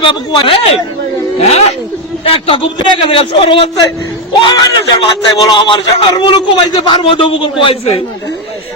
বাবু কুয়ার হ্যাঁ একটা খুব দেখে দেখে সর বাচ্চাই ও আমার দেশের বাচ্চাই বলো আমার আর বলো কমাইতে পারবো তবু কমাইছে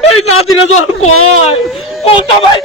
এই নাতিরা জল কয় ওটা ভাই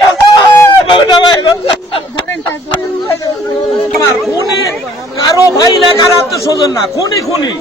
আমার খুনি কারো ভাই না কারো আত্মস্বজন না খুনি খুনি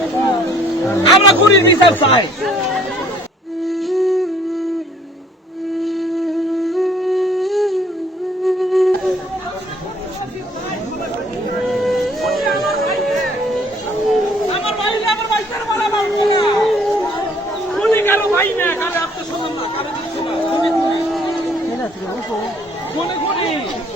আমরা খুনির বিচার চাই।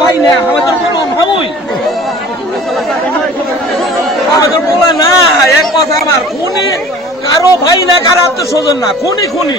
ভাই না আমাদের কোনো ভাবুই আমাদের বলা না এক কথা আমার খুনি কারো ভাই না কারো আত্মস্বজন না খুনি খুনি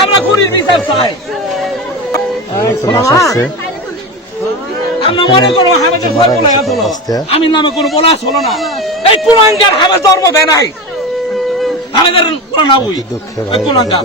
আমরা খুনির বিচার চাই। আমরা মনে করবো হামেদের ঘর বলে আসলো আমি নামে কোনো বলা আসলো না এই কুলাঙ্গার হামে জন্ম দেয় নাই আমাদের না বই কুলাঙ্গার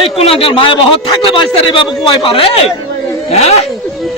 এই কুলাঙ্গার মায় বহ থাকলে বাঁচতে রে বাবু কুয়াই পারে হ্যাঁ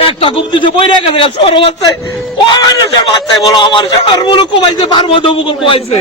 একটা গুপ দিতে বই রেখে দেখে সর বাচ্চাই ও আমার দেশের বাচ্চাই বলো আমার আর বলো কমাইতে পারবো তবু কমাইছে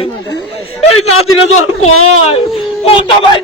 এই নাতিরা জল কয় ওটা ভাই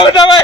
ওটা ভাই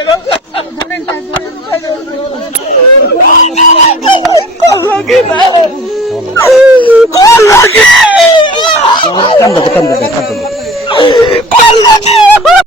কান্দো